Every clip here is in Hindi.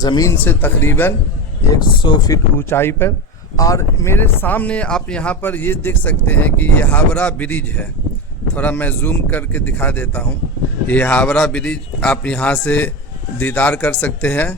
ज़मीन से तकरीबन 100 फीट ऊंचाई पर। और मेरे सामने आप यहाँ पर ये देख सकते हैं कि ये हावड़ा ब्रिज है। थोड़ा मैं जूम करके दिखा देता हूँ। ये हावड़ा ब्रिज आप यहाँ से दीदार कर सकते हैं।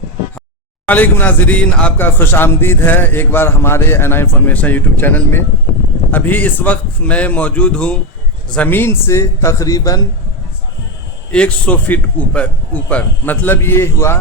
वालेकुम नाज़रीन, आपका खुश आमदीद है एक बार हमारे एनआई इन्फॉर्मेशन यूट्यूब चैनल में। अभी इस वक्त मैं मौजूद हूँ ज़मीन से तकरीबन 100 फीट ऊपर। मतलब ये हुआ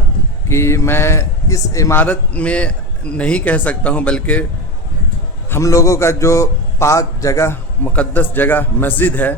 कि मैं इस इमारत में नहीं कह सकता हूँ, बल्कि हम लोगों का जो पाक जगह, मुक़द्दस जगह मस्जिद है,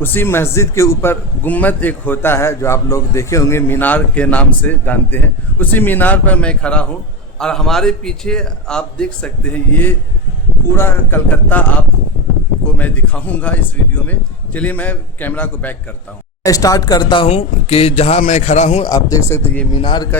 उसी मस्जिद के ऊपर गुम्बद एक होता है जो आप लोग देखे होंगे, मीनार के नाम से जानते हैं। उसी मीनार पर मैं खड़ा हूँ और हमारे पीछे आप देख सकते हैं ये पूरा कलकत्ता आपको मैं दिखाऊंगा इस वीडियो में। चलिए मैं कैमरा को बैक करता हूँ, स्टार्ट करता हूँ कि जहाँ मैं खड़ा हूँ आप देख सकते हैं ये मीनार का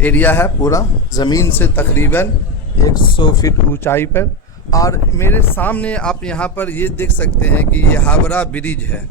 एरिया है पूरा, ज़मीन से तकरीबन 100 फीट ऊंचाई पर। और मेरे सामने आप यहाँ पर ये देख सकते हैं कि ये हावड़ा ब्रिज है।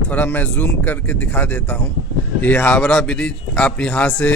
थोड़ा मैं जूम करके दिखा देता हूँ। ये हावड़ा ब्रिज आप यहाँ से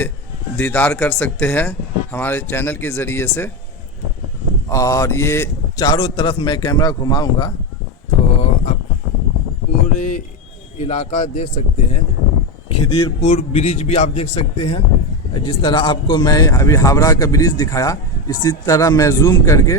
दीदार कर सकते हैं हमारे चैनल के ज़रिए से। और ये चारों तरफ मैं कैमरा घुमाऊँगा तो आप पूरे इलाका देख सकते हैं। खिदिरपुर ब्रिज भी आप देख सकते हैं। जिस तरह आपको मैं अभी हावड़ा का ब्रिज दिखाया, इसी तरह मैं जूम करके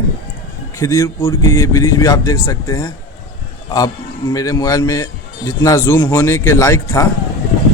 खिदिरपुर की ये ब्रिज भी आप देख सकते हैं। आप मेरे मोबाइल में जितना जूम होने के लायक था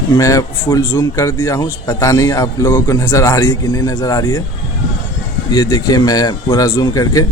मैं फुल जूम कर दिया हूँ। पता नहीं आप लोगों को नज़र आ रही है कि नहीं नज़र आ रही है। ये देखिए मैं पूरा जूम करके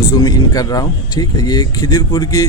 जूम इन कर रहा हूँ। ठीक है, ये खिदिरपुर की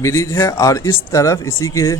ब्रिज है और इस तरफ इसी के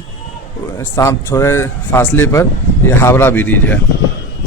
साथ थोड़े फासले पर ये हावड़ा ब्रिज है।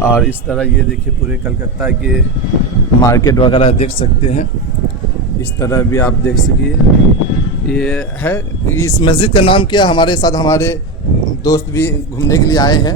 और इस तरह ये देखिए पूरे कलकत्ता के मार्केट वगैरह देख सकते हैं। इस तरह भी आप देख सकिए ये है। इस मस्जिद का नाम क्या, हमारे साथ हमारे दोस्त भी घूमने के लिए आए हैं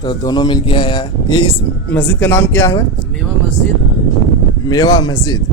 तो दोनों मिल के आए हैं। ये इस मस्जिद का नाम क्या है? मेवा मस्जिद। मेवा मस्जिद,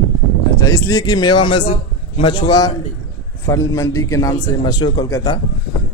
अच्छा, इसलिए कि मेवा मस्जिद मछुआ फल मंडी के नाम से मशहूर कोलकाता।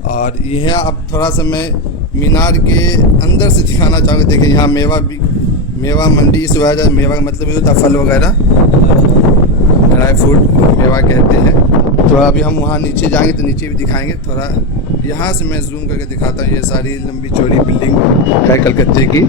और यह अब थोड़ा सा मैं मीनार के अंदर से दिखाना चाहूँगा। देखिए यहाँ मेवा मंडी, इस वजह मेवा मतलब ये होता है फल वगैरह, ड्राई फ्रूट मेवा कहते हैं। तो अभी हम वहाँ नीचे जाएंगे तो नीचे भी दिखाएंगे। थोड़ा यहाँ से मैं जूम करके दिखाता हूँ। ये सारी लंबी चौड़ी बिल्डिंग है कलकत्ते की।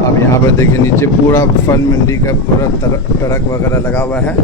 अब यहाँ पर देखिए नीचे पूरा फल मंडी का पूरा ट्रक वगैरह लगा हुआ है।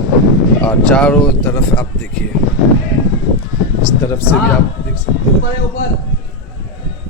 और चारों तरफ आप देखिए, इस तरफ से भी आप देख सकते हैं।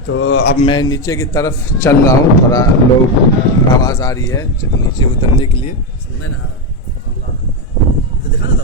तो अब मैं नीचे की तरफ चल रहा हूँ। थोड़ा लोग आवाज़ आ रही है नीचे उतरने के लिए।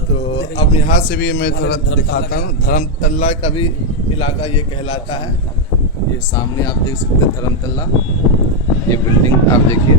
तो अब यहाँ से भी मैं थोड़ा दिखाता हूँ। धर्मतल्ला का भी इलाका ये कहलाता है। ये सामने आप देख सकते हैं धर्मतल्ला, ये बिल्डिंग आप देखिए।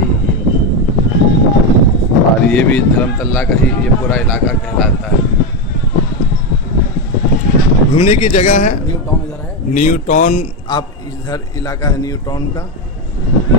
और ये भी धर्मतल्ला का ही ये पूरा इलाका कहलाता है। घूमने की जगह है न्यू टाउन। आप इधर इलाका है न्यू टाउन का,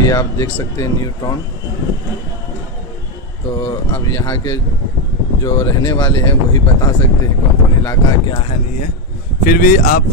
ये आप देख सकते हैं न्यू टाउन। तो अब यहाँ के जो रहने वाले हैं वही बता सकते हैं कौन कौन इलाका क्या है नहीं है। फिर भी आप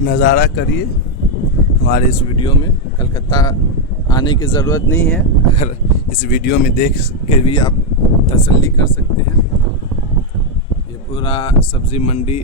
नज़ारा करिए हमारे इस वीडियो में। कलकत्ता आने की ज़रूरत नहीं है, अगर इस वीडियो में देख के भी आप तसल्ली कर सकते हैं। ये पूरा सब्ज़ी मंडी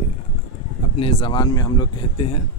अपने ज़बान में हम लोग कहते हैं।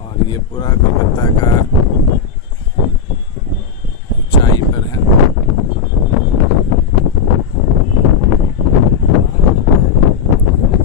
और ये पूरा कलकत्ता का ऊंचाई पर है।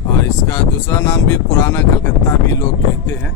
और इसका दूसरा नाम भी पुराना कलकत्ता भी लोग कहते हैं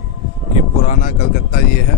कि पुराना कलकत्ता ये है।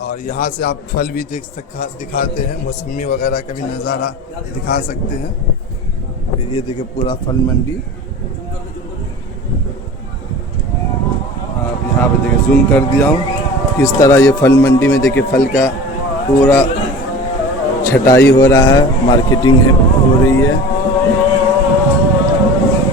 और यहाँ से आप फल भी दिखाते हैं, मौसमी वगैरह का भी नज़ारा दिखा सकते हैं। फिर ये देखिए पूरा फल मंडी। आप यहाँ पे देखिए जूम कर दिया हूँ किस तरह ये फल मंडी में देखिए फल का पूरा छटाई हो रहा है, मार्केटिंग हो रही है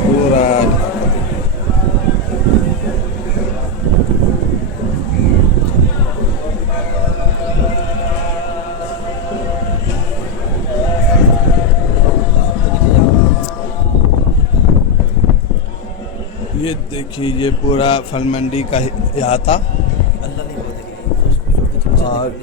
पूरा। ये देखिए ये पूरा फल मंडी का अहाता और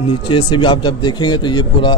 नीचे से भी आप जब देखेंगे तो ये पूरा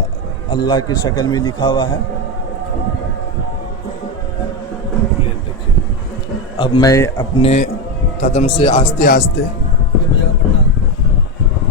अल्लाह की शक्ल में लिखा हुआ है। ये देखिए, अब मैं अपने कदम से आस्ते आस्ते,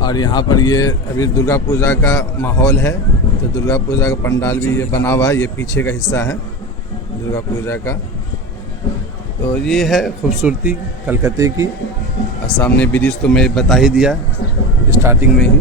और यहाँ पर ये अभी दुर्गा पूजा का माहौल है, तो दुर्गा पूजा का पंडाल भी ये बना हुआ है, ये पीछे का हिस्सा है दुर्गा पूजा का। तो ये है खूबसूरती कलकत्ते की। और सामने ब्रिज तो मैं बता ही दिया स्टार्टिंग में ही।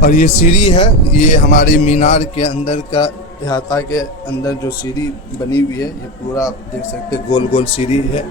और ये सीढ़ी है, ये हमारे मीनार के अंदर का, इहाता के अंदर जो सीढ़ी बनी हुई है, ये पूरा आप देख सकते हैं गोल गोल सीढ़ी है।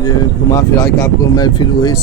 ये घुमा फिरा के आपको मैं फिर वही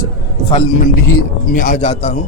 फल मंडी में आ जाता हूँ।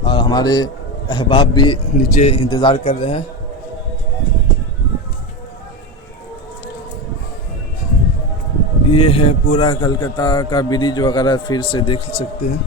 और हमारे अहबाब भी नीचे इंतज़ार कर रहे हैं। ये है पूरा कलकत्ता का ब्रिज वगैरह, फिर से देख सकते हैं।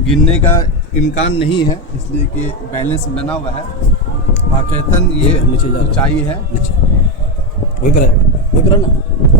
गिनने का इम्कान नहीं है, इसलिए कि बैलेंस बना हुआ है। वाक़ईतन ये नीचे जा ऊंचाई है। नीचे वही पर है, वही पर है ना,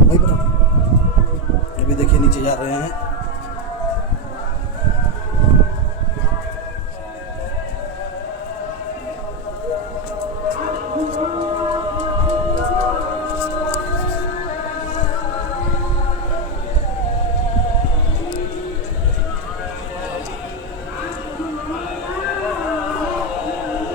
वही पर है। अभी देखिए नीचे जा रहे हैं।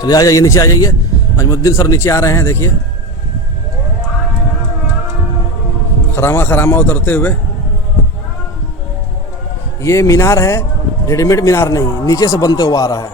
चलिए आ जाइए, नीचे आ जाइए। नजमुद्दीन सर नीचे आ रहे हैं, देखिए खरामा खरामा उतरते हुए। ये मीनार है, रेडीमेड मीनार नहीं, नीचे से बनते हुआ आ रहा है।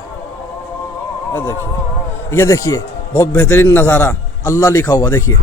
ये देखिए बहुत बेहतरीन नज़ारा, अल्लाह लिखा हुआ देखिए,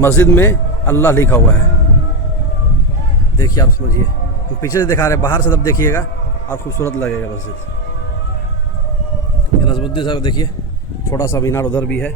मस्जिद में अल्लाह लिखा हुआ है। देखिए आप समझिए, हम पीछे से दिखा रहे हैं, बाहर से तब देखिएगा और खूबसूरत लगेगा मस्जिद। नजमुद्दीन साहब देखिए, छोटा सा मीनार उधर भी है।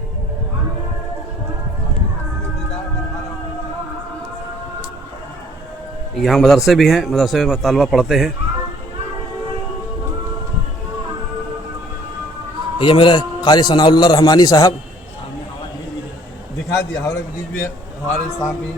यहाँ मदरसे भी हैं, मदरसे में तालबा पढ़ते हैं। ये मेरे कारी सनाउल्लाह रहमानी साहब दिखा दिया, हावड़ा ब्रिज भी है हमारे सामने।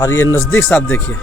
और ये नज़दीक साहब देखिए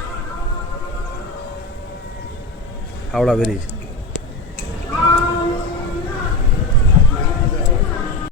हावड़ा ब्रिज।